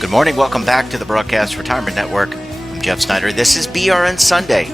Good morning. Welcome back to the Broadcast Retirement Network. I'm Jeff Snyder. This is BRN Sunday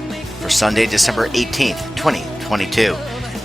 for Sunday, December 18th, 2022.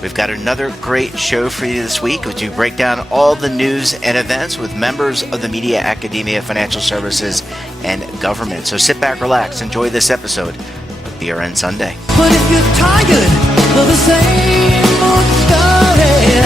We've got another great show for you this week as we break down all the news and events with members of the media, academia, financial services, and government. So sit back, relax, enjoy this episode of BRN Sunday. But if you're tired of the same old story,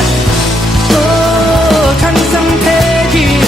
turn some pages.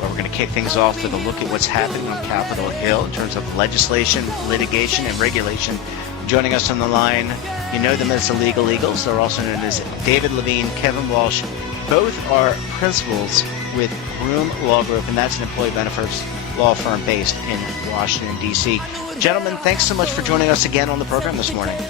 Well, we're going to kick things off with a look at what's happening on Capitol Hill in terms of legislation, litigation, and regulation. Joining us on the line, you know them as the Legal Eagles. They're also known as David Levine, Kevin Walsh. Both are principals with Groom Law Group, and that's an employee benefits law firm based in Washington, D.C. Gentlemen, thanks so much for joining us again on the program this morning.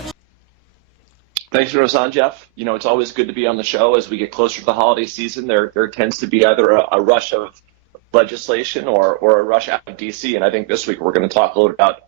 Thanks for us on, Jeff. You know, it's always good to be on the show as we get closer to the holiday season. There tends to be either a rush of legislation or a rush out of D.C., and I think this week we're going to talk a little about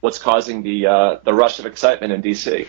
what's causing the rush of excitement in D.C.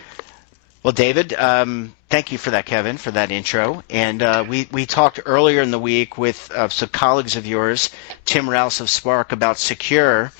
Well, David, thank you for that, Kevin, for that intro. And we talked earlier in the week with some colleagues of yours, Tim Rouse of Spark, about Secure.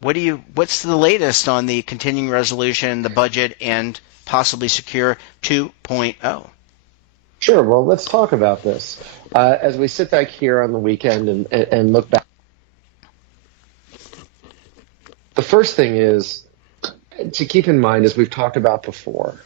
What's the latest on the continuing resolution, the budget, and possibly Secure 2.0? Sure. Well, let's talk about this. As we sit back here on the weekend and look back, the first thing is to keep in mind, as we've talked about before,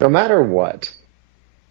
no matter what,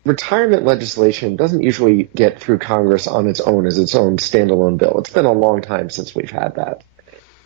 retirement legislation doesn't usually get through Congress on its own as its own standalone bill. It's been a long time since we've had that.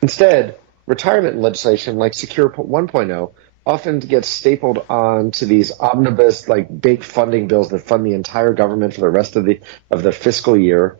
Instead, retirement legislation like Secure 1.0 often gets stapled onto these omnibus, like big funding bills that fund the entire government for the rest of the fiscal year,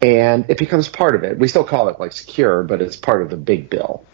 and it becomes part of it. We still call it like Secure, but it's part of the big bill.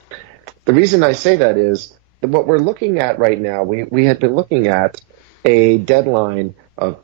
The reason I say that is that what we're looking at right now, we had been looking at a deadline of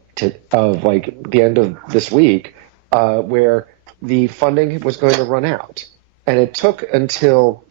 like the end of this week where the funding was going to run out. And it took until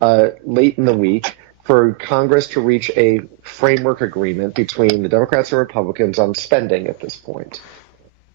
late in the week for Congress to reach a framework agreement between the Democrats and Republicans on spending at this point.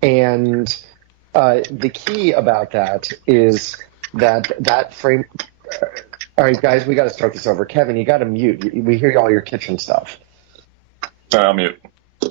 And the key about that is that frame. All right, guys, we got to start this over. Kevin, you got to mute. We hear all your kitchen stuff. I'll mute.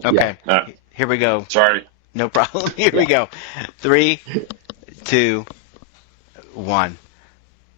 Okay, Here we go. Sorry. No problem. Here we go. 3, 2, 1.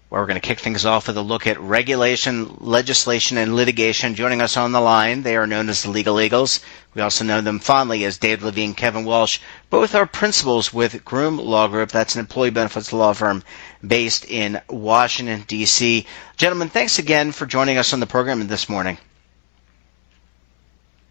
Where we're going to kick things off with a look at regulation, legislation, and litigation. Joining us on the line, they are known as the Legal Eagles. We also know them fondly as David Levine, Kevin Walsh. Both are principals with Groom Law Group. That's an employee benefits law firm based in Washington, D.C. Gentlemen, thanks again for joining us on the program this morning.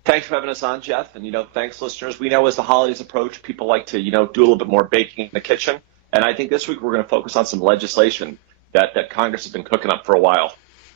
Thanks for having us on, Jeff. And, thanks, listeners. We know as the holidays approach, people like to, do a little bit more baking in the kitchen. And I think this week we're going to focus on some legislation that Congress has been cooking up for a while.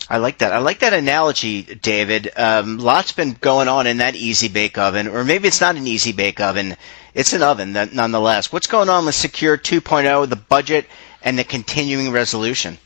I like that. I like that analogy, David. Lots been going on in that easy bake oven, or maybe it's not an easy bake oven. It's an oven nonetheless. What's going on with Secure 2.0, the budget, and the continuing resolution?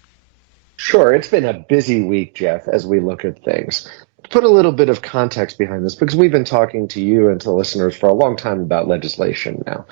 Sure. It's been a busy week, Jeff, as we look at things. To put a little bit of context behind this, because we've been talking to you and to listeners for a long time about legislation now.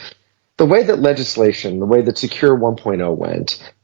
The way that legislation, the way that Secure 1.0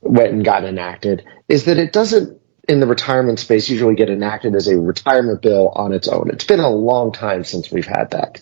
went and got enacted, is that it doesn't, in the retirement space, usually get enacted as a retirement bill on its own. It's been a long time since we've had that.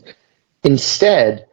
Instead,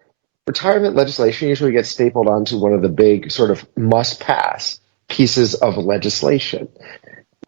retirement legislation usually gets stapled onto one of the big sort of must-pass pieces of legislation.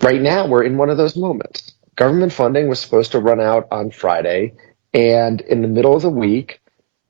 Right now, we're in one of those moments. Government funding was supposed to run out on Friday, and in the middle of the week,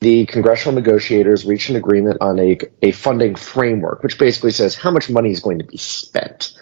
the congressional negotiators reached an agreement on a funding framework, which basically says how much money is going to be spent.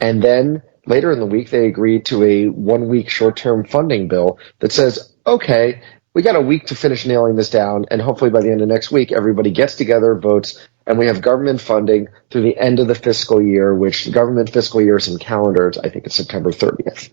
And then later in the week, they agreed to a 1-week short-term funding bill that says, okay, we got a week to finish nailing this down, and hopefully by the end of next week, everybody gets together, votes and we have government funding through the end of the fiscal year, which the government fiscal year is in calendars. I think it's September 30th.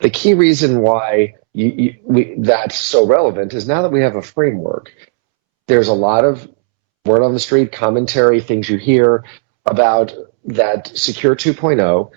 The key reason why that's so relevant is now that we have a framework, there's a lot of word on the street, commentary, things you hear about that Secure 2.0,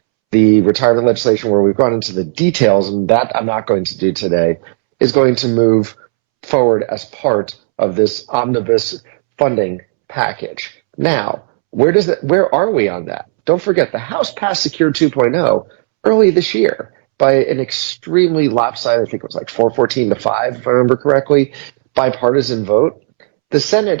the retirement legislation where we've gone into the details, and that I'm not going to do today, is going to move forward as part of this omnibus funding package. Now, where are we on that? Don't forget, the House passed Secure 2.0 early this year by an extremely lopsided, I think it was like 414 to 5, if I remember correctly, bipartisan vote. The Senate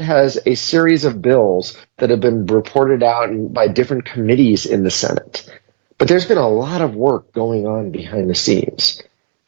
has a series of bills that have been reported out by different committees in the Senate. But there's been a lot of work going on behind the scenes.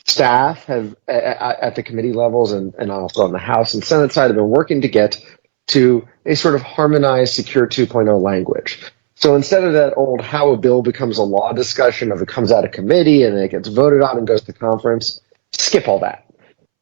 Staff have, at the committee levels and also on the House and Senate side, have been working to get to a sort of harmonized Secure 2.0 language. So instead of that old how a bill becomes a law discussion of it comes out of committee and it gets voted on and goes to conference, skip all that.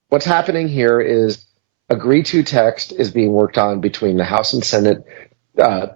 What's happening here is agreed to text is being worked on between the House and Senate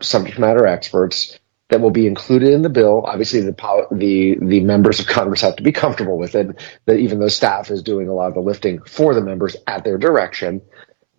subject matter experts that will be included in the bill. Obviously, the members of Congress have to be comfortable with it, that even though staff is doing a lot of the lifting for the members at their direction.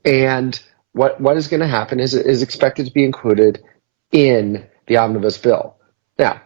And what is going to happen is expected to be included in the omnibus bill. Now,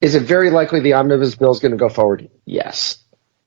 is it very likely the omnibus bill is going to go forward? Yes.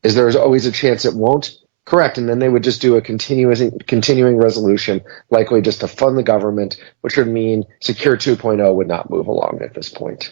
Is there always a chance it won't? Correct. And then they would just do a continuing resolution, likely just to fund the government, which would mean Secure 2.0 would not move along at this point.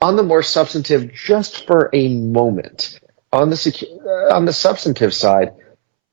On the more substantive, just for a moment, on the substantive side,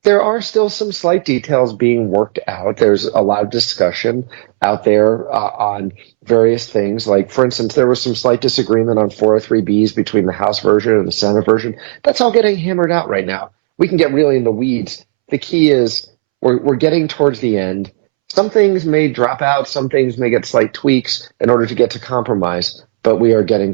there are still some slight details being worked out. There's a lot of discussion out there on various things. Like, for instance, there was some slight disagreement on 403Bs between the House version and the Senate version. That's all getting hammered out right now. We can get really in the weeds. The key is we're getting towards the end. Some things may drop out. Some things may get slight tweaks in order to get to compromise, but we are getting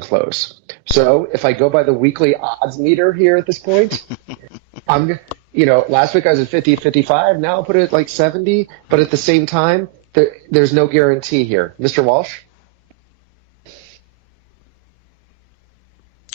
close. So if I go by the weekly odds meter here at this point, last week I was at 50, 55. Now I'll put it at like 70. But at the same time, there's no guarantee here. Mr. Walsh?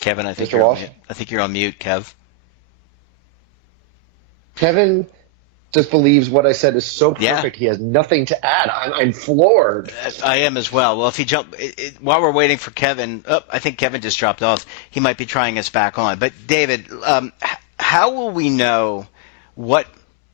Kevin, I think you're on mute, Kev. Kevin just believes what I said is so perfect. Yeah. He has nothing to add. I'm floored. I am as well. Well, if he while we're waiting for Kevin, I think Kevin just dropped off. He might be trying us back on. But David, how will we know what?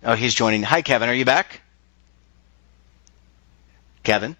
Oh, he's joining. Hi, Kevin. Are you back? Kevin?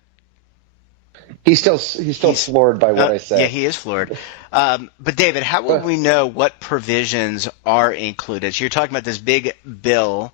He's still floored by what I said. Yeah, he is floored. But David, how will we know what provisions are included? So you're talking about this big bill.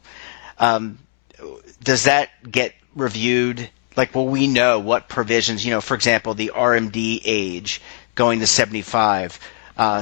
Does that get reviewed? Like, will we know what provisions? For example, the RMD age going to 75,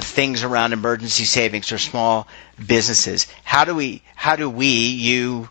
things around emergency savings for small businesses. How do we, you,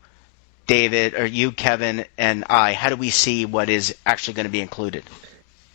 David, or you, Kevin, and how do we see what is actually going to be included?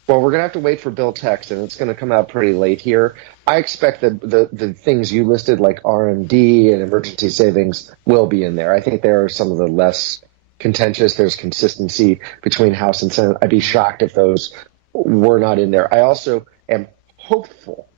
Well, we're going to have to wait for bill text, and it's going to come out pretty late here. I expect that the things you listed, like RMD and emergency savings, will be in there. I think there are some of the less contentious. There's consistency between House and Senate. I'd be shocked if those were not in there. I also am hopeful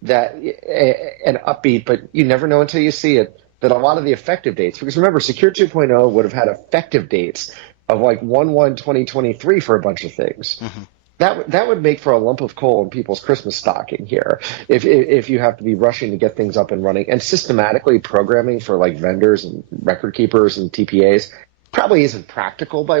that an upbeat, but you never know until you see it, that a lot of the effective dates, because remember, Secure 2.0 would have had effective dates of like 1/1/2023 for a bunch of things. Mm-hmm. That would make for a lump of coal in people's Christmas stocking here if you have to be rushing to get things up and running. And systematically programming for like vendors and record keepers and TPAs probably isn't practical by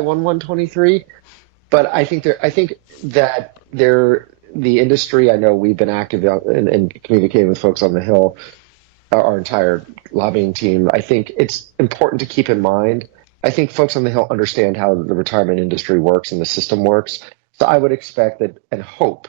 1/1/23. But I think that the industry, I know we've been active in communicating with folks on the Hill, our entire lobbying team. I think it's important to keep in mind. I think folks on the Hill understand how the retirement industry works and the system works. So I would expect that, and hope,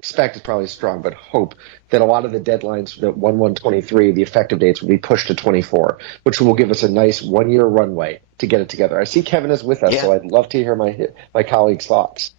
expect is probably strong, but hope that a lot of the deadlines, that 1/1/23, the effective dates will be pushed to 24, which will give us a nice 1-year runway to get it together. I see Kevin is with us, So I'd love to hear my colleagues' thoughts.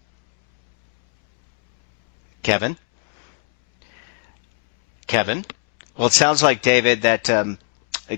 Kevin? Well, it sounds like, David, that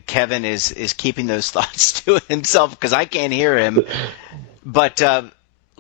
Kevin is keeping those thoughts to himself because I can't hear him. But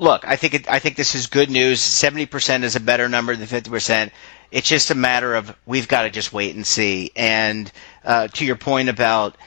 look, I think this is good news. 70% is a better number than 50%. It's just a matter of we've got to just wait and see. And to your point about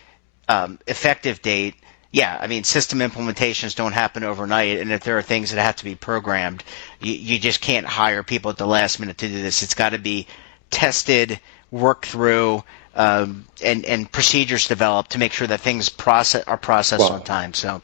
effective date, yeah, I mean, system implementations don't happen overnight, and if there are things that have to be programmed, you just can't hire people at the last minute to do this. It's got to be tested, worked through, and procedures developed to make sure that things are processed on time. So.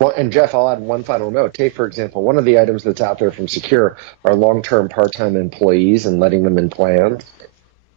Well, and Jeff, I'll add one final note. Take, for example, one of the items that's out there from Secure are long-term part-time employees and letting them in plans.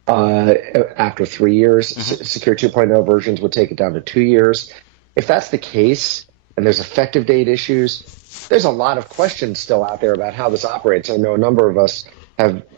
After 3 years, Secure 2.0 versions would take it down to 2 years. If that's the case, and there's effective date issues, there's a lot of questions still out there about how this operates. I know a number of us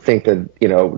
think that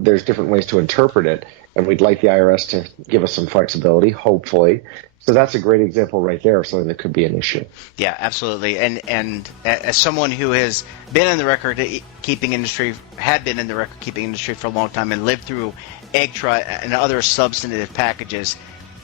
there's different ways to interpret it, and we'd like the IRS to give us some flexibility, hopefully. So that's a great example right there of something that could be an issue. Yeah, absolutely. And as someone who has been in the record-keeping industry, had been in the record-keeping industry for a long time and lived through EGTRA and other substantive packages,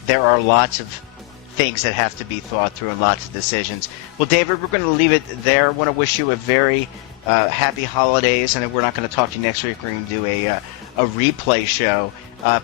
there are lots of things that have to be thought through and lots of decisions. Well, David, we're going to leave it there. I want to wish you a very happy holidays, and we're not going to talk to you next week. We're going to do a replay show.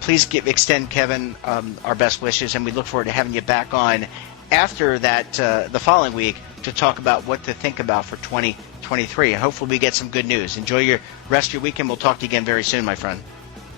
Please extend Kevin our best wishes, and we look forward to having you back on after that the following week to talk about what to think about for 2023. And hopefully we get some good news. Enjoy your rest of your weekend. We'll talk to you again very soon, my friend.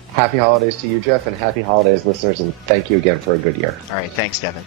Happy holidays to you, Jeff, and happy holidays, listeners, and thank you again for a good year. All right. Thanks, David.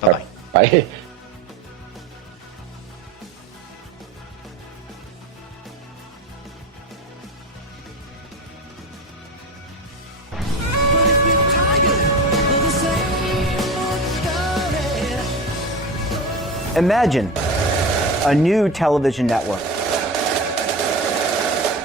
Bye-bye. Bye. Imagine a new television network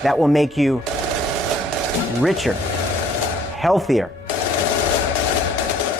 that will make you richer, healthier,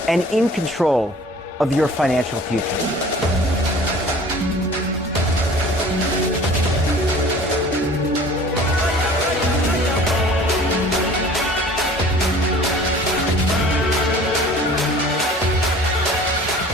and in control of your financial future.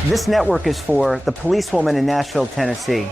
This network is for the policewoman in Nashville, Tennessee,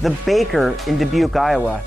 the baker in Dubuque, Iowa,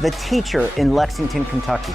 the teacher in Lexington, Kentucky.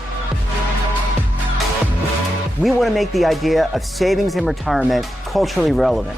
We want to make the idea of savings and retirement culturally relevant.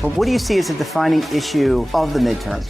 But what do you see as a defining issue of the midterms?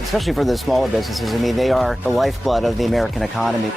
Especially for the smaller businesses. I mean, they are the lifeblood of the American economy.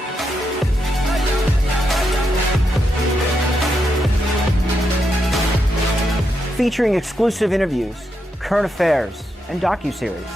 Featuring exclusive interviews, current affairs, and docuseries.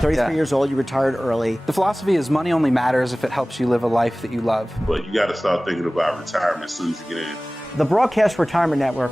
33 years old, you retired early. The philosophy is money only matters if it helps you live a life that you love. But you got to start thinking about retirement as soon as you get in. The Broadcast Retirement Network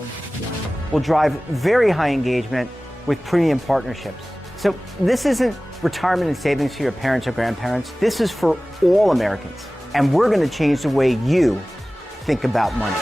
will drive very high engagement with premium partnerships. So this isn't retirement and savings for your parents or grandparents. This is for all Americans. And we're going to change the way you think about money.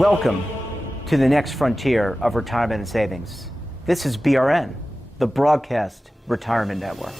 Welcome to the next frontier of retirement and savings. This is BRN, the Broadcast Retirement Network.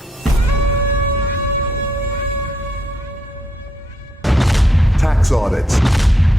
Tax audits,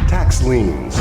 tax liens,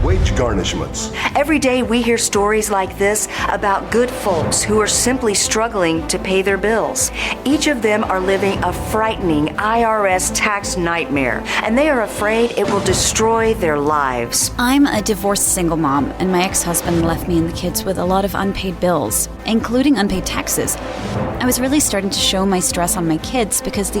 wage garnishments. Every day we hear stories like this about good folks who are simply struggling to pay their bills. Each of them are living a frightening IRS tax nightmare, and they are afraid it will destroy their lives. I'm a divorced single mom, and my ex-husband left me and the kids with a lot of unpaid bills, including unpaid taxes. I was really starting to show my stress on my kids because the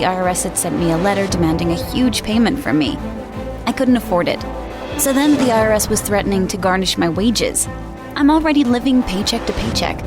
IRS had sent me a letter demanding a huge payment from me. I couldn't afford it. So then the IRS was threatening to garnish my wages. I'm already living paycheck to paycheck.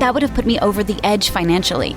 That would have put me over the edge financially.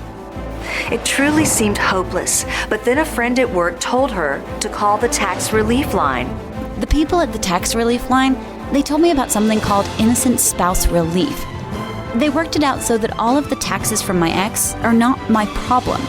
It truly seemed hopeless, but then a friend at work told her to call the tax relief line. The people at the tax relief line, they told me about something called innocent spouse relief. They worked it out so that all of the taxes from my ex are not my problem.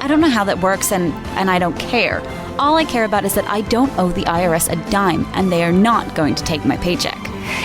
I don't know how that works, and I don't care. All I care about is that I don't owe the IRS a dime, and they are not going to take my paycheck.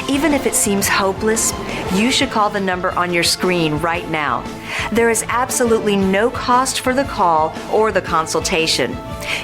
Even if it seems hopeless, you should call the number on your screen right now. There is absolutely no cost for the call or the consultation.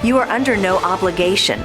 You are under no obligation.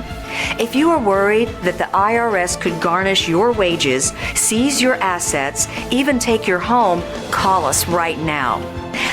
If you are worried that the IRS could garnish your wages, seize your assets, even take your home, call us right now.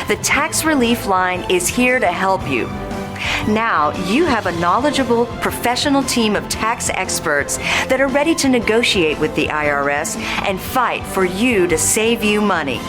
The Tax Relief Line is here to help you. Now you have a knowledgeable, professional team of tax experts that are ready to negotiate with the IRS and fight for you to save you money.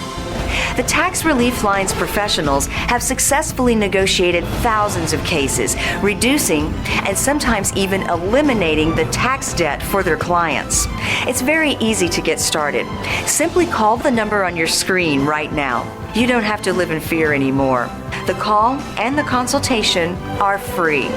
The Tax Relief Line's professionals have successfully negotiated thousands of cases, reducing and sometimes even eliminating the tax debt for their clients. It's very easy to get started. Simply call the number on your screen right now. You don't have to live in fear anymore. The call and the consultation are free.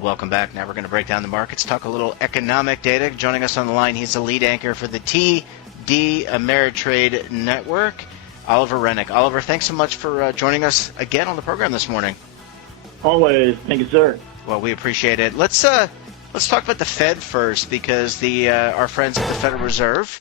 Welcome back. Now we're going to break down the markets, talk a little economic data. Joining us on the line, he's the lead anchor for the TD Ameritrade Network, Oliver Rennick. Oliver, thanks so much for joining us again on the program this morning. Always. Thank you, sir. Well, we appreciate it. Let's talk about the Fed first, because our friends at the Federal Reserve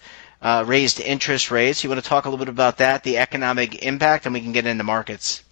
raised interest rates. You want to talk a little bit about that, the economic impact, and we can get into markets.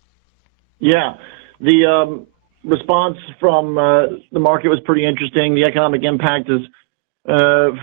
Yeah. The response from the market was pretty interesting. The economic impact is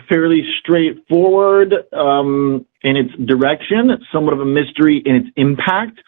fairly straightforward in its direction. It's somewhat of a mystery in its impact.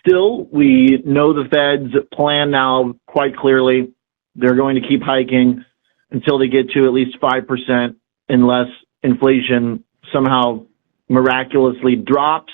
Still, we know the Fed's plan now quite clearly. They're going to keep hiking until they get to at least 5%, unless inflation somehow miraculously drops.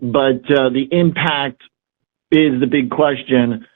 But the impact is the big question.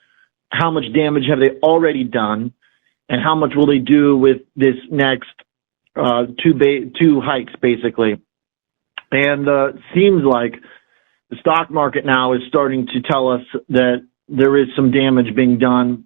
How much damage have they already done, and how much will they do with this next two hikes, basically? And seems like the stock market now is starting to tell us that there is some damage being done,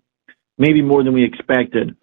maybe more than we expected.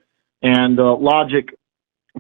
And the logic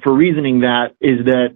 for reasoning that is that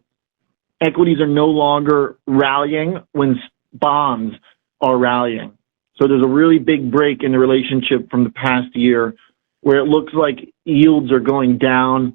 equities are no longer rallying when bonds are rallying. So there's a really big break in the relationship from the past year where it looks like yields are going down,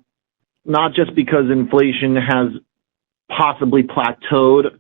not just because inflation has possibly plateaued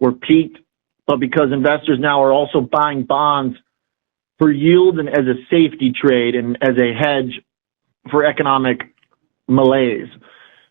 or peaked, but because investors now are also buying bonds for yield and as a safety trade and as a hedge for economic malaise,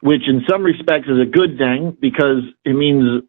which in some respects is a good thing because it means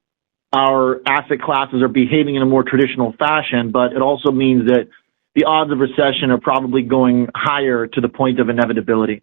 our asset classes are behaving in a more traditional fashion, but it also means that the odds of recession are probably going higher to the point of inevitability.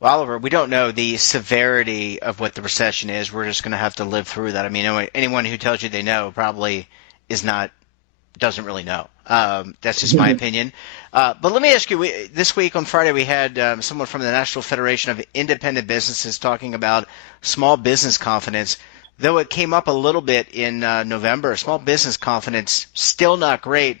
Well, Oliver, we don't know the severity of what the recession is. We're just going to have to live through that. I mean, anyone who tells you they know probably doesn't really know. That's just my opinion. But let me ask you, this week on Friday we had someone from the National Federation of Independent Businesses talking about small business confidence. Though it came up a little bit in November, small business confidence still not great.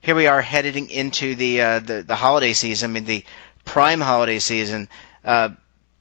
Here we are heading into the holiday season, I mean the prime holiday season.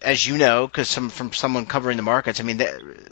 As you know, because from someone covering the markets, I mean,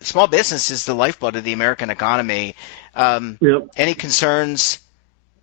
small business is the lifeblood of the American economy. Yep. Any concerns?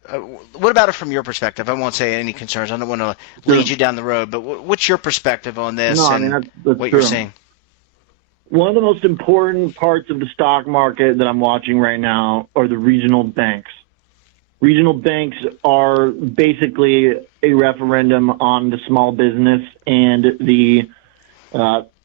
What about it from your perspective? I won't say any concerns. I don't want to lead you down the road, but what's your perspective on this that's what true. you're seeing? One of the most important parts of the stock market that I'm watching right now are the regional banks. Regional banks are basically a referendum on the small business and the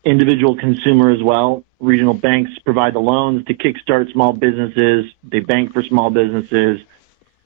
individual consumer as well. Regional banks provide the loans to kickstart small businesses. They bank for small businesses.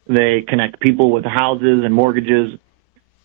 They connect people with houses and mortgages.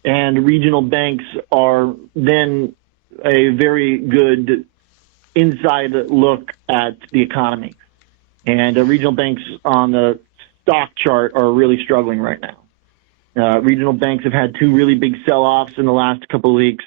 And regional banks are then a very good inside look at the economy. And regional banks on the stock chart are really struggling right now. Regional banks have had two really big sell-offs in the last couple of weeks.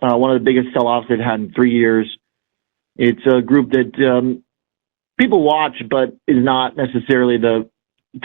One of the biggest sell-offs they've had in 3 years. It's a group that people watch, but is not necessarily the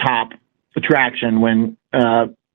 top attraction when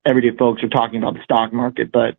everyday folks are talking about the stock market. But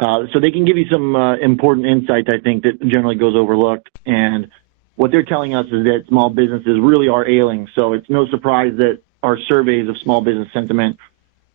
so they can give you some important insight, I think, that generally goes overlooked. And what they're telling us is that small businesses really are ailing. So it's no surprise that our surveys of small business sentiment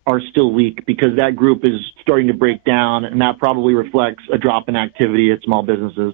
are still weak because that group is starting to break down, and that probably reflects a drop in activity at small businesses.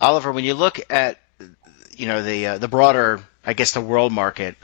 Oliver, when you look at the broader, I guess, the world market,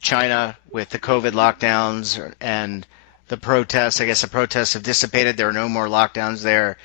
China with the COVID lockdowns and the protests, I guess the protests have dissipated. There are no more lockdowns there.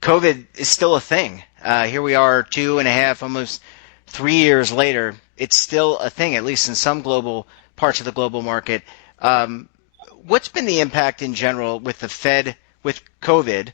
COVID is still a thing. Here we are 2.5, almost 3 years later. It's still a thing, at least in some global parts of the global market. What's been the impact in general with the Fed, with COVID,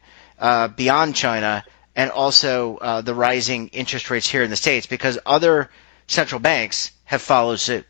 beyond China, and also the rising interest rates here in the States? Because other central banks have followed suit.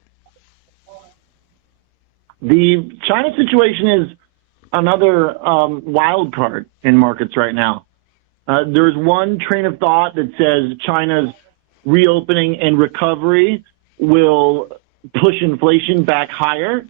The China situation is another wild card in markets right now. There's one train of thought that says China's reopening and recovery will push inflation back higher,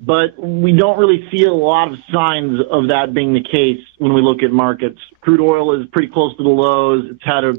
but we don't really see a lot of signs of that being the case when we look at markets. Crude oil is pretty close to the lows. It's had a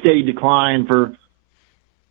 steady decline for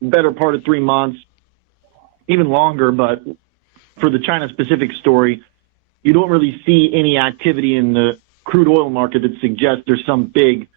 the better part of 3 months, even longer, but for the China-specific story, you don't really see any activity in the crude oil market that suggests there's some big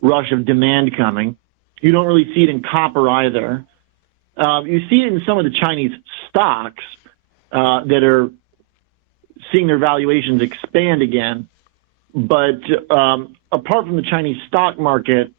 rush of demand coming. You don't really see it in copper either. You see it in some of the Chinese stocks that are seeing their valuations expand again. But apart from the Chinese stock market,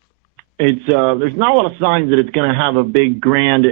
there's not a lot of signs that it's going to have a big, grand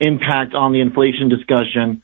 impact on the inflation discussion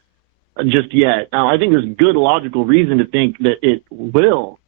just yet. Now, I think there's good logical reason to think that it will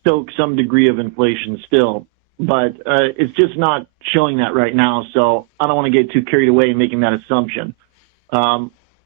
stoke some degree of inflation still, but it's just not showing that right now, so I don't want to get too carried away in making that assumption.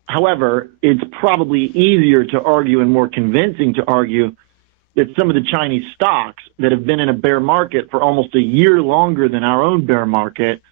However, it's probably easier to argue and more convincing to argue that some of the Chinese stocks that have been in a bear market for almost a year longer than our own bear market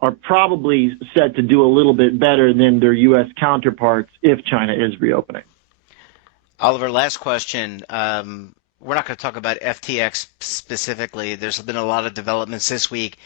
are probably set to do a little bit better than their U.S. counterparts if China is reopening. Oliver, last question. We're not going to talk about FTX specifically. There's been a lot of developments this week.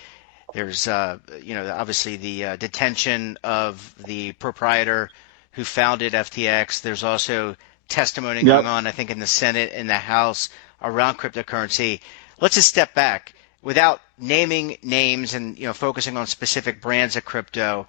There's, obviously the detention of the proprietor who founded FTX. There's also testimony going on, I think, in the Senate and the House around cryptocurrency. Let's just step back. Without naming names and focusing on specific brands of crypto,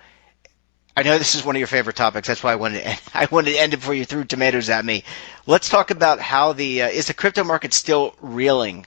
I know this is one of your favorite topics. That's why I wanted to end it before you threw tomatoes at me. Let's talk about how is the crypto market still reeling?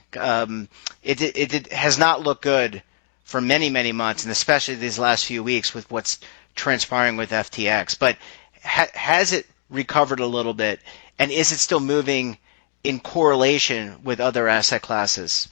It has not looked good for many, many months, and especially these last few weeks with what's transpiring with FTX. But has it recovered a little bit, and is it still moving in correlation with other asset classes?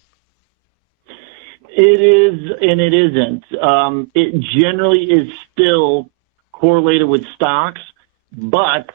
It is and it isn't. It generally is still correlated with stocks, but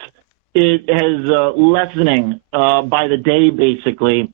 it has lessening by the day, basically.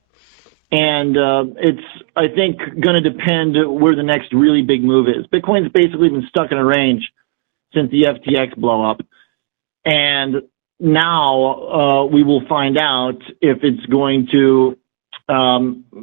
And it's, I think, going to depend where the next really big move is. Bitcoin's basically been stuck in a range since the FTX blow up. And now we will find out if it's going to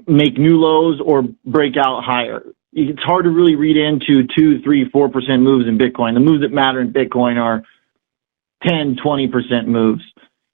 make new lows or break out higher. It's hard to really read into 2, 3, 4% moves in Bitcoin. The moves that matter in Bitcoin are 10, 20% moves.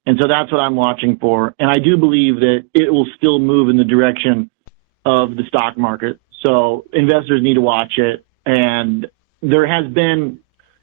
And so that's what I'm watching for. And I do believe that it will still move in the direction of the stock market. So investors need to watch it. And there has been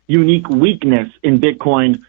unique weakness in Bitcoin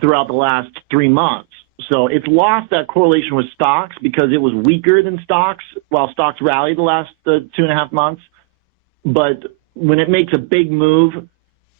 throughout the last 3 months. So it's lost that correlation with stocks because it was weaker than stocks while stocks rallied the last 2.5 months. But when it makes a big move,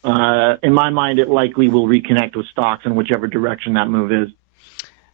in my mind, it likely will reconnect with stocks in whichever direction that move is.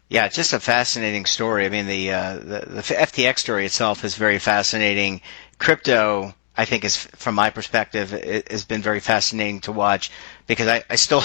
Yeah, it's just a fascinating story. I mean, the FTX story itself is very fascinating. Crypto, I think, is, from my perspective, it has been very fascinating to watch because I still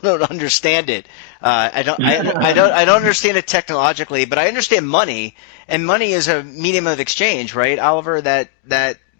don't understand it. I don't understand it technologically, but I understand money, and money is a medium of exchange, right, Oliver? That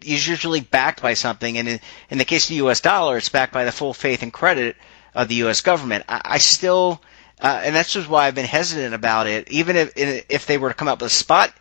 is usually backed by something, and in the case of the U.S. dollar, it's backed by the full faith and credit of the U.S. government. I still, and that's just why I've been hesitant about it. Even if they were to come up with a spot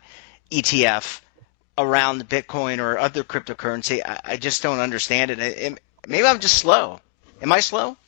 ETF around Bitcoin or other cryptocurrency, I just don't understand it. Maybe I'm just slow. Am I slow?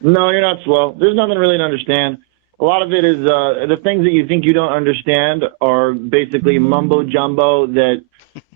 No, you're not slow. There's nothing really to understand. A lot of it is the things that you think you don't understand are basically mumbo jumbo that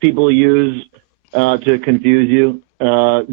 people use to confuse you,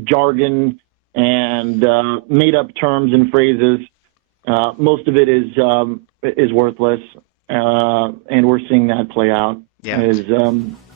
jargon and made up terms and phrases. Most of it is worthless, and we're seeing that play out. Yeah. As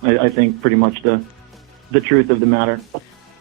I think pretty much the truth of the matter.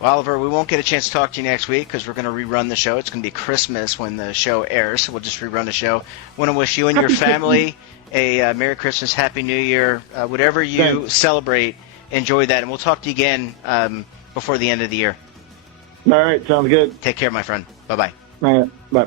Well, Oliver, we won't get a chance to talk to you next week because we're going to rerun the show. It's going to be Christmas when the show airs, so we'll just rerun the show. I want to wish you and your family a Merry Christmas, Happy New Year. Whatever you celebrate, enjoy that. And we'll talk to you again before the end of the year. All right, sounds good. Take care, my friend. Bye-bye. All right, bye.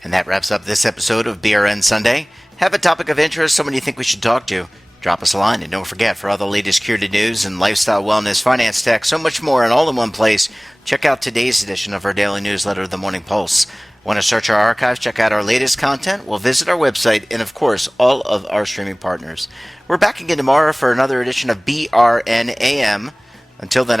And that wraps up this episode of BRN Sunday. Have a topic of interest, someone you think we should talk to? Drop us a line, and don't forget, for all the latest curated news and lifestyle, wellness, finance, tech, so much more, and all in one place, check out today's edition of our daily newsletter, The Morning Pulse. Want to search our archives, check out our latest content? Well, visit our website and, of course, all of our streaming partners. We're back again tomorrow for another edition of BRN AM. Until then,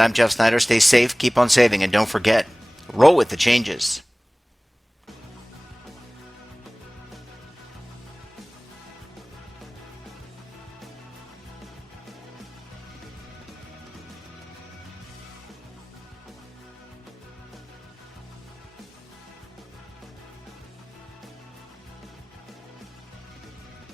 I'm Jeff Snyder. Stay safe, keep on saving, and don't forget, roll with the changes.